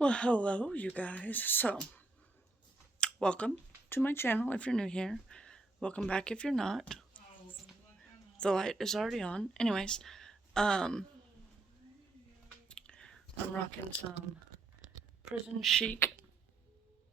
Well, hello, you guys. So, welcome to my channel if you're new here. Welcome back if you're not. The light is already on. Anyways, I'm rocking some prison chic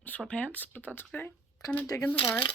sweatpants, but that's okay. Kind of digging the vibe.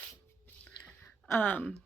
I'm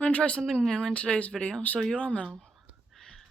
gonna try something new in today's video. So you all know,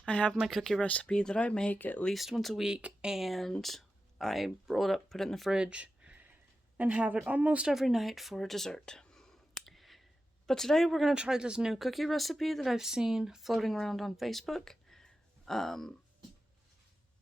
I have my cookie recipe that I make at least once a week, and I roll it up, put it in the fridge, and have it almost every night for dessert. But today we're going to try this new cookie recipe that I've seen floating around on Facebook. And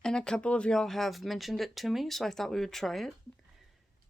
a couple of y'all have mentioned it to me, so I thought we would try it.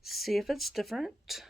See if it's different.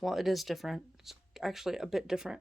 Well, it is different. It's actually a bit different.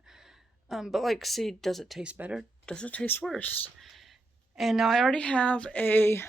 But like, see, does it taste better? Does it taste worse? And now I already have a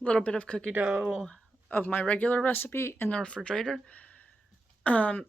little bit of cookie dough of my regular recipe in the refrigerator. But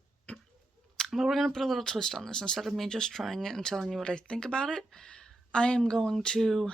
we're going to put a little twist on this. Instead of me just trying it and telling you what I think about it, I am going to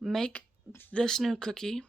make this new cookie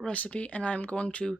recipe, and I'm going to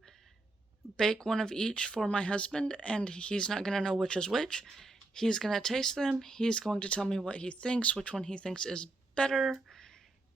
bake one of each for my husband, and he's not going to know which is which. He's going to taste them. He's going to tell me what he thinks, which one he thinks is better,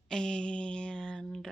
and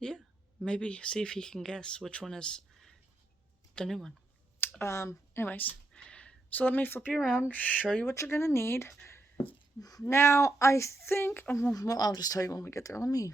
yeah, maybe see if he can guess which one is the new one. Anyways, so let me flip you around, show you what you're gonna need. Now, I think, well, I'll just tell you when we get there. Let me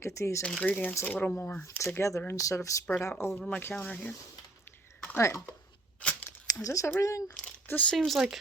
get these ingredients a little more together instead of spread out all over my counter here. Alright, is this everything? This seems like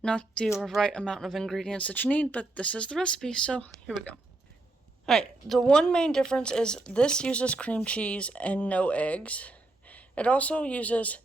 not the right amount of ingredients that you need, but this is the recipe, so here we go. Alright, the one main difference is this uses cream cheese and no eggs. It also uses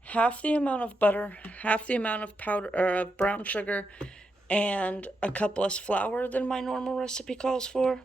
half the amount of butter, half the amount of powder or brown sugar, and a cup less flour than my normal recipe calls for.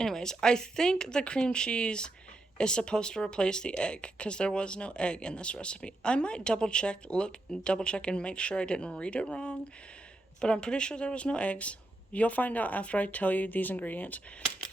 Anyways, I think the cream cheese is supposed to replace the egg because there was no egg in this recipe. I might double check and make sure I didn't read it wrong, but I'm pretty sure there was no eggs. You'll find out after I tell you these ingredients.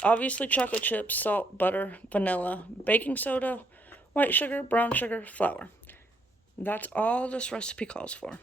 Obviously, chocolate chips, salt, butter, vanilla, baking soda, white sugar, brown sugar, flour. That's all this recipe calls for.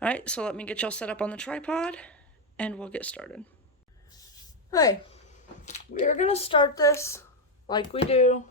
Alright, so let me get y'all set up on the tripod, and we'll get started. Alright, we are going to start this like we do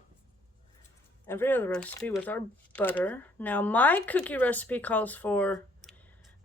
every other recipe with our butter. Now, my cookie recipe calls for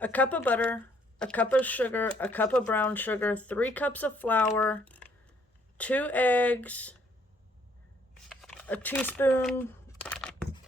a cup of butter, a cup of sugar, a cup of brown sugar, 3 cups of flour, 2 eggs, a teaspoon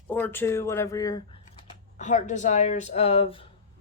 or 2, whatever your heart desires, of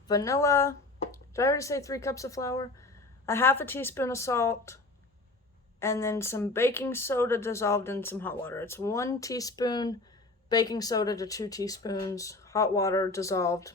vanilla. Did I already say 3 cups of flour? A half a teaspoon of salt, and then some baking soda dissolved in some hot water. It's 1 teaspoon baking soda to 2 teaspoons hot water dissolved,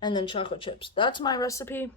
and then chocolate chips. That's my recipe.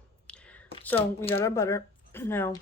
So we got our butter. Now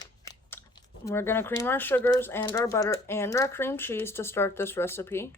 we're gonna cream our sugars and our butter and our cream cheese to start this recipe.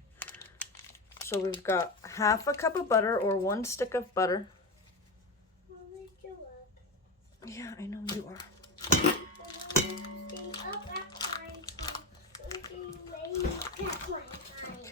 So we've got half a cup of butter, or 1 stick of butter. Yeah, I know you are.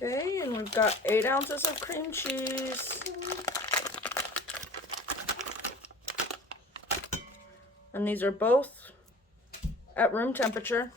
Okay, and we've got 8 ounces of cream cheese. And these are both at room temperature.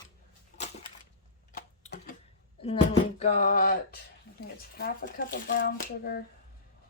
And then we've got, I think it's half a cup of brown sugar.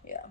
Yeah.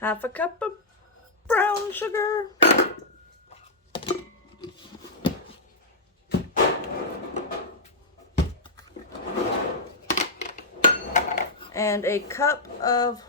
Half a cup of brown sugar. And a cup of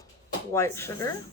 white sugar.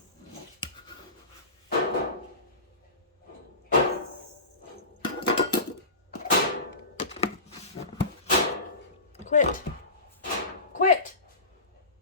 Quit.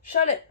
Shut it.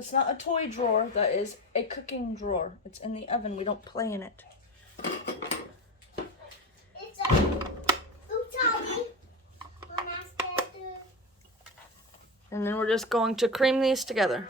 That's not a toy drawer. That is a cooking drawer. It's in the oven. We don't play in it. It's a Tommy. And then we're just going to cream these together.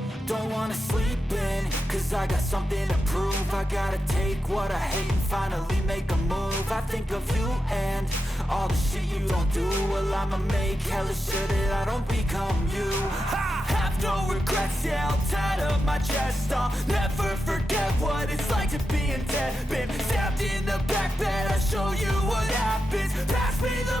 Don't wanna sleep in, cause I got something to prove. I gotta take what I hate and finally make a move. I think of you and all the shit you don't do. Well, I'ma make hella sure that I don't become you. I have no regrets, yeah, I'll tie up my chest. I'll never forget what it's like to be in debt. Been stabbed in the back bed, I'll show you what happens. Pass me the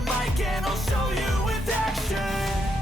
mic and I'll show you with action.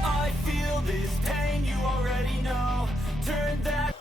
I feel this pain, you already know. Turn that.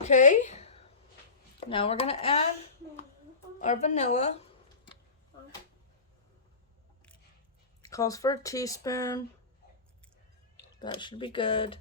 Okay, now we're gonna add our vanilla. Calls for a teaspoon. That should be good.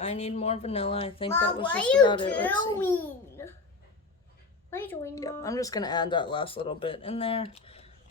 I need more vanilla. I think Mom, that was what just are about you it. Let's see. doing? What are you doing, Yep, Mom? I'm just gonna add that last little bit in there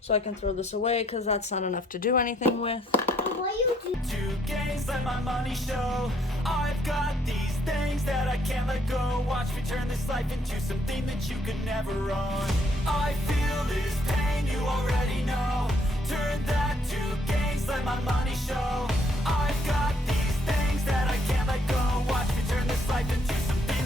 so I can throw this away because that's not enough to do anything with. What are you doing? Two games, let my money show. I've got these things that I can't let go. Watch me turn this life into something that you could never own. I feel this pain, you already know. Turn that to gains, let my money show. I've got these things that I can't let go. Watch me turn this life into something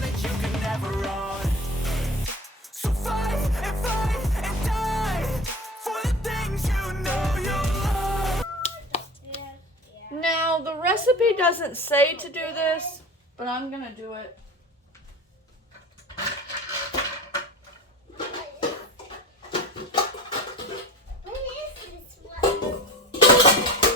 that you could never own. So fight and die for the things you know you love. Now, the recipe doesn't say to do this, but I'm gonna do it. What is this one?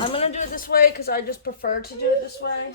I'm gonna do it this way because I just prefer to do it this way.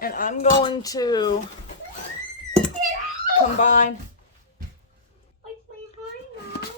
And I'm going to combine.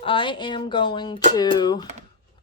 I am going to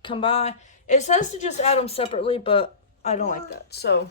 combine. It says to just add them separately, but I don't like that. So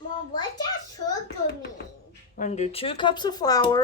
Mom, what does sugar mean? I'm gonna do 2 cups of flour.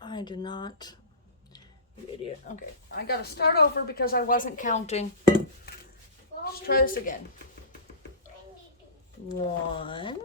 I did not. You idiot. Okay, I gotta start over because I wasn't counting. Let's try this again. 1,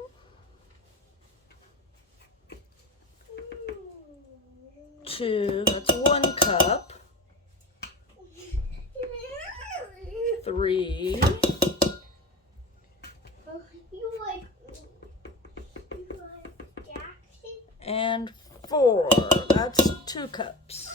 2, that's 1 cup. 3, and 4. That's 2 cups.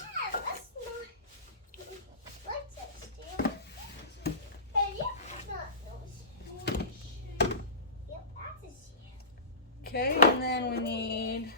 Okay, and then we need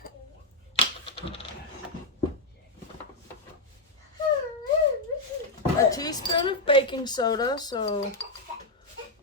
a teaspoon of baking soda. So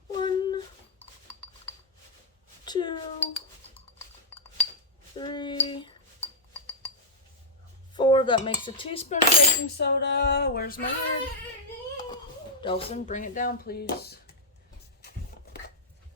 1, 2, 3, 4. That makes a teaspoon of baking soda. Where's my lid? Delson, bring it down, please.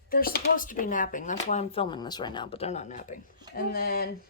They're supposed to be napping. That's why I'm filming this right now, but they're not napping. And then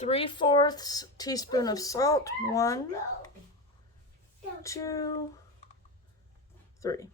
3/4 teaspoon of salt. 1, 2, 3.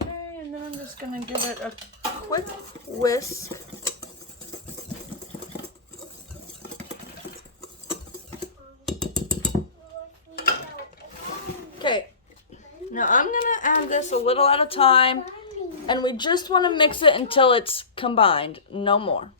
Okay, and then I'm just gonna give it a quick whisk. Okay, now I'm gonna add this a little at a time, and we just want to mix it until it's combined, no more.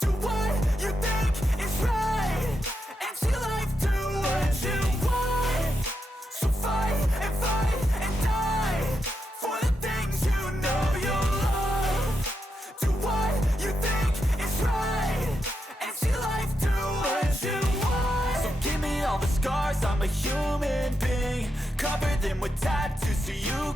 Do what you think is right, and see life do what you want. So fight and die for the things you know you love. Do what you think is right, and see life do what you want. So give me all the scars, I'm a human being. Cover them with tattoos so you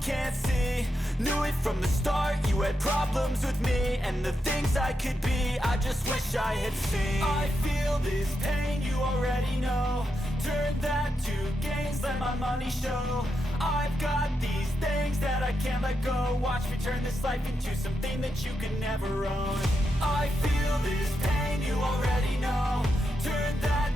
can't see. Knew it from the start, you had problems with me and the things I could be, I just wish I had seen. I feel this pain, you already know. Turn that to gains, let my money show. I've got these things that I can't let go. Watch me turn this life into something that you can never own. I feel this pain, you already know. Turn that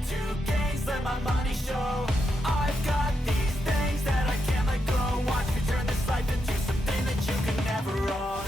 to gains, let my money show. I've got these things that I can't let go. Watch me turn this life into something that you can never own.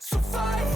So fight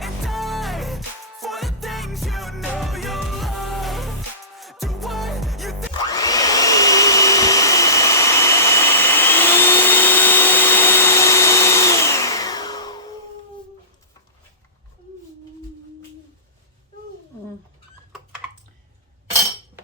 and die for the things you know you love. Do what you think.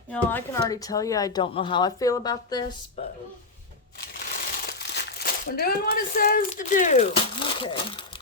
You know, I can already tell you I don't know how I feel about this, but we're doing what it says to do. Okay.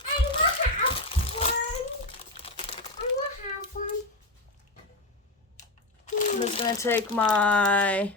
I want to have one. I want to have one. I'm just going to take my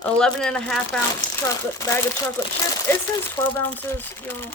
11.5 ounce bag of chocolate chips. It says 12 ounces, y'all.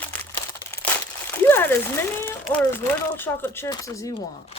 You add as many or as little chocolate chips as you want.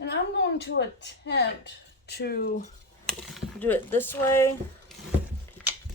And I'm going to attempt to do it this way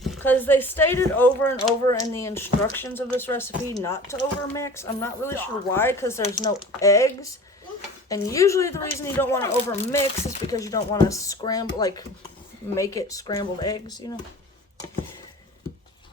because they stated over and over in the instructions of this recipe not to overmix. I'm not really sure why, because there's no eggs. And usually the reason you don't want to overmix is because you don't want to scramble, like, make it scrambled eggs, you know?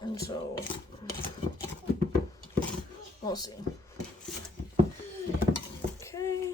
And so, we'll see. Okay.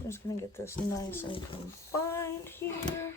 I'm just going to get this nice and combined here.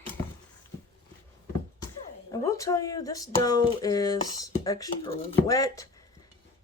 I will tell you, this dough is extra wet.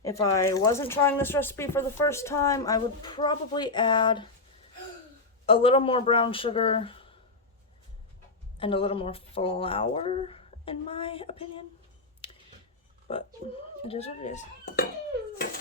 If I wasn't trying this recipe for the first time, I would probably add a little more brown sugar and a little more flour, in my opinion. But it is what it is.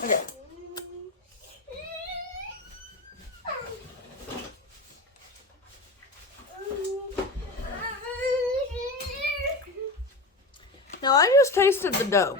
Okay. Now, I just tasted the dough.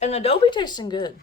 And the dough be tasting good.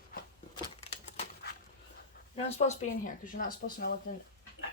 You're not supposed to be in here because you're not supposed to know what the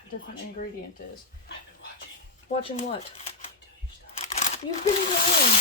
different ingredient is. I've been watching. Watching what? You've been going.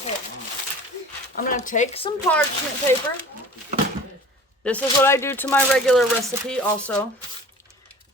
Okay. I'm going to take some parchment paper. This is what I do to my regular recipe also.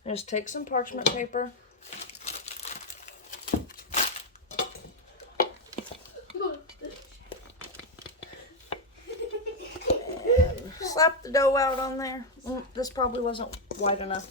Just take some parchment paper. And slap the dough out on there. This probably wasn't wide enough.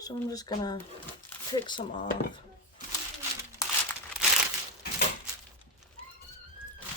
So I'm just gonna take some off.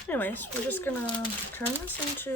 Anyways, we're just gonna turn this into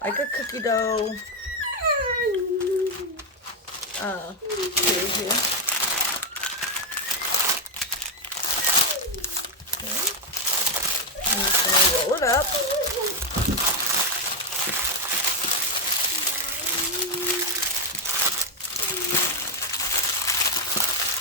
like a cookie dough here. Okay. I'm just gonna roll it up.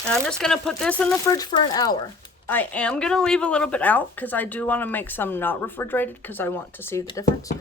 And I'm just gonna put this in the fridge for an hour. I am going to leave a little bit out because I do want to make some not refrigerated because I want to see the difference.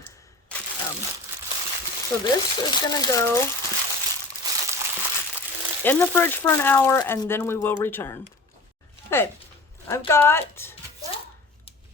So this is going to go in the fridge for an hour and then we will return. Okay, I've got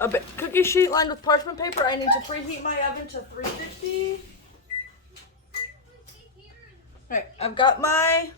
a cookie sheet lined with parchment paper. I need to preheat my oven to 350. Alright, I've got my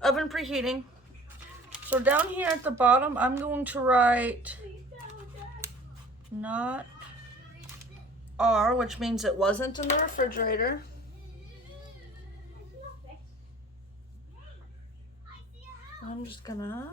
oven preheating. So down here at the bottom, I'm going to write not R, which means it wasn't in the refrigerator. I'm just gonna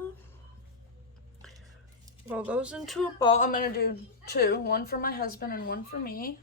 roll those into a ball. I'm gonna do two, one for my husband and one for me.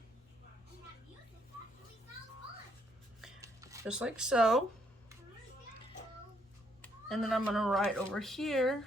Just like so. And then I'm going to write over here,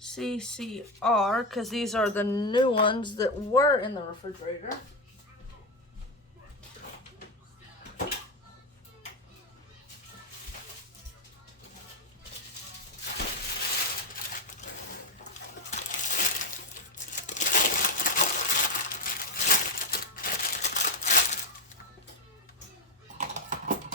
CCR, because these are the new ones that were in the refrigerator.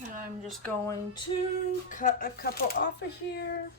And I'm just going to cut a couple off of here.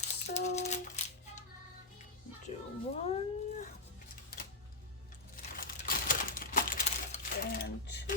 So, do one and two.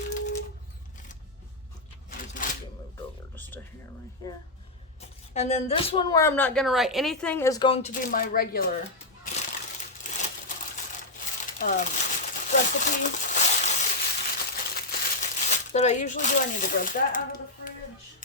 These need to be moved over just a hair right here. And then this one where I'm not going to write anything is going to be my regular recipe that I usually do. I need to grab that out of the fridge.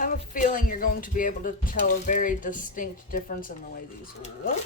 I have a feeling you're going to be able to tell a very distinct difference in the way these look.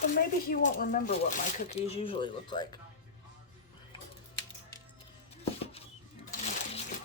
But maybe he won't remember what my cookies usually look like.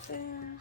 There. And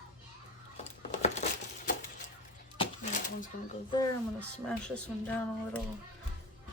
that one's gonna go there. I'm gonna smash this one down a little.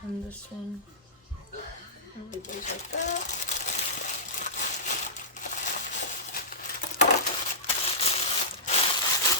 And this one. And leave those like that.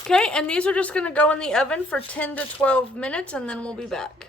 Okay, and these are just going to go in the oven for 10 to 12 minutes, and then we'll be back.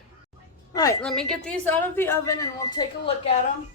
All right, let me get these out of the oven, and we'll take a look at them.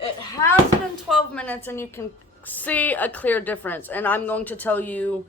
It has been 12 minutes, and you can see a clear difference, and I'm going to tell you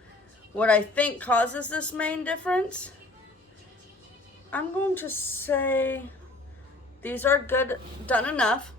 what I think causes this main difference. I'm going to say these are good, done enough.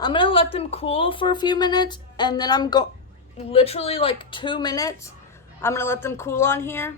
I'm going to let them cool for a few minutes, and then I'm going, literally like 2 minutes, I'm going to let them cool on here.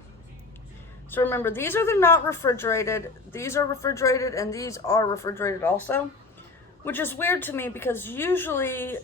So remember, these are the not refrigerated, these are refrigerated, and these are refrigerated also. Which is weird to me because usually,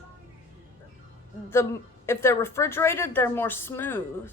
if they're refrigerated, they're more smooth.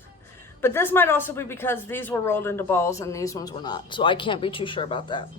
But this might also be because these were rolled into balls and these ones were not. So I can't be too sure about that.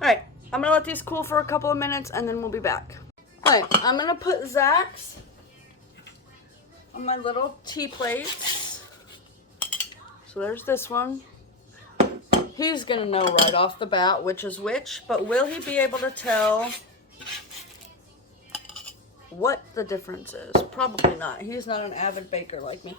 Alright. I'm going to let these cool for a couple of minutes, and then we'll be back. Alright, I'm going to put Zach's on my little tea plates. So there's this one. He's going to know right off the bat which is which, but will he be able to tell what the difference is? Probably not. He's not an avid baker like me.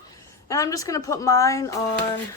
And I'm just going to put mine on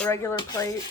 a regular plate.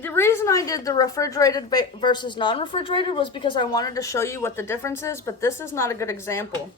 The reason I did the refrigerated versus non-refrigerated was because I wanted to show you what the difference is, but this is not a good example.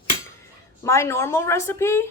My normal recipe,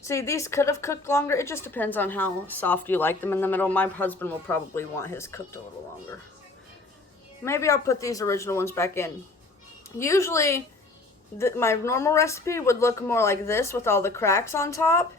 see, these could have cooked longer. It just depends on how soft you like them in the middle. My husband will probably want his cooked a little longer. Maybe I'll put these original ones back in. Usually, my normal recipe would look more like this with all the cracks on top.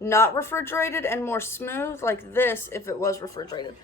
Not refrigerated, and more smooth like this if it was refrigerated.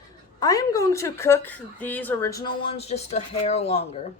I am going to cook these original ones just a hair longer.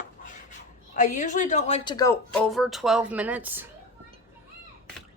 I usually don't like to go over 12 minutes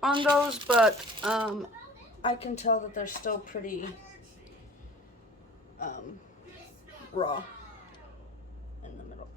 on those, but I can tell that they're still pretty raw in the middle.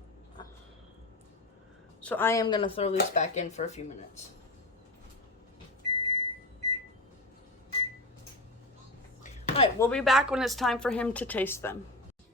So I am going to throw these back in for a few minutes. Alright, we'll be back when it's time for him to taste them.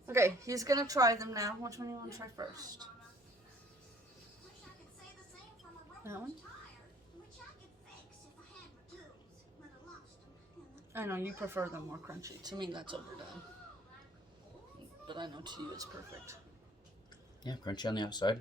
Okay, he's gonna try them now. Which one do you want to try first? That one? I know, you prefer them more crunchy. To me, that's overdone. But I know to you it's perfect. Yeah, crunchy on the outside,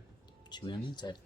chewy on the inside.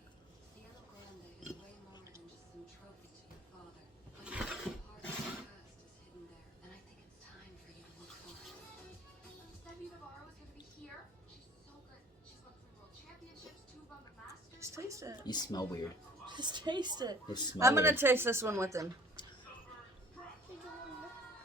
Just taste it. You smell weird. Just taste it. They smell I'm gonna weird. taste this one with him.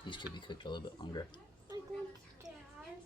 These could be cooked a little bit longer.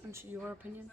What's your opinion?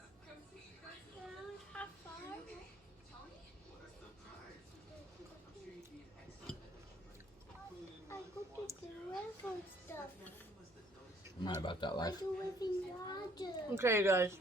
about that life. To live in water. Okay, guys.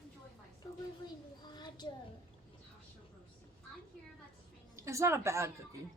To live in water. It's not a bad cookie.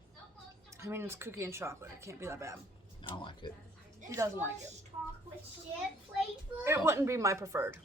I mean, it's cookie and chocolate. It can't be that bad. I don't like it. He doesn't like it. Chocolate chip flavor. It wouldn't be my preferred.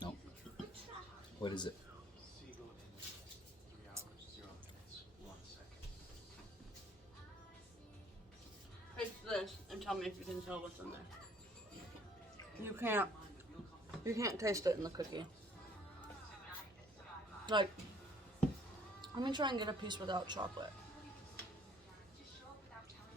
Nope. What is it? Taste this and tell me if you can tell what's in there. You can't taste it in the cookie. Like, let me try and get a piece without chocolate.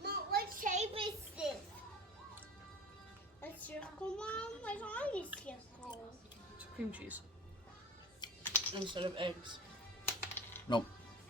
Mom, what shape is this? A circle, Mom? What's on this circle? It's cream cheese instead of eggs. Nope.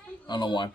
I don't know why.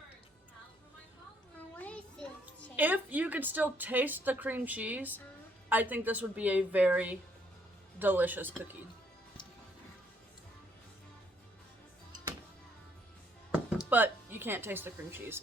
What is this shape? If you could still taste the cream cheese, I think this would be a very delicious cookie. But you can't taste the cream cheese.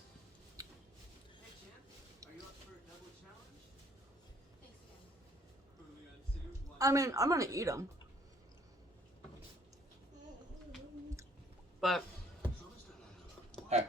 I mean, I'm gonna eat them. But Hey.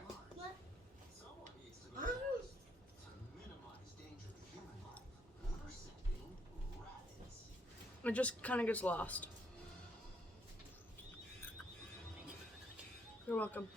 it just kind of gets lost. You're welcome.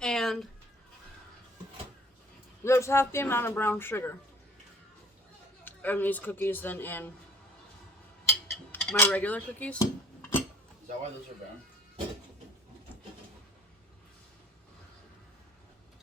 And there's half the amount of brown sugar in these cookies than in my regular cookies. Is that why those are brown?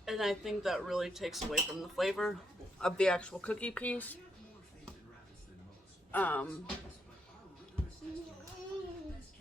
And I think that really takes away from the flavor of the actual cookie piece.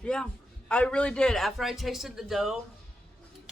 Yeah, I really did. After I tasted the dough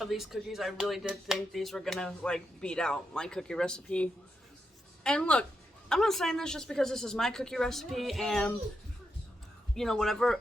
of these cookies, I really did think these were gonna like beat out my cookie recipe. And look, I'm not saying this just because this is my cookie recipe and you know whatever.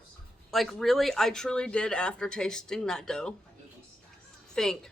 Like really, I truly did after tasting that dough think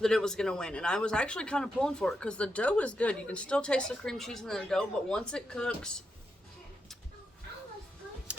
that it was gonna win, and I was actually kind of pulling for it because the dough is good. You can still taste the cream cheese in the dough, but once it cooks,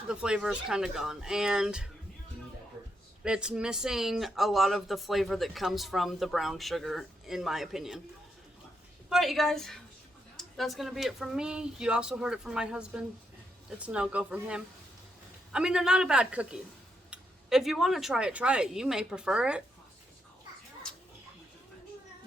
the flavor is kind of gone, and it's missing a lot of the flavor that comes from the brown sugar, in my opinion. Alright, you guys, that's gonna be it from me. You also heard it from my husband. It's a no-go from him. I mean, they're not a bad cookie. If you want to try it. You may prefer it,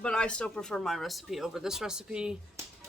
but I still prefer my recipe over this recipe.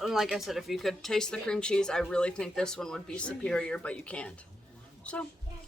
And like I said, if you could taste the cream cheese, I really think this one would be superior, but you can't. So,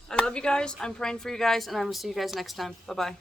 I love you guys. I'm praying for you guys, and I will see you guys next time. Bye-bye.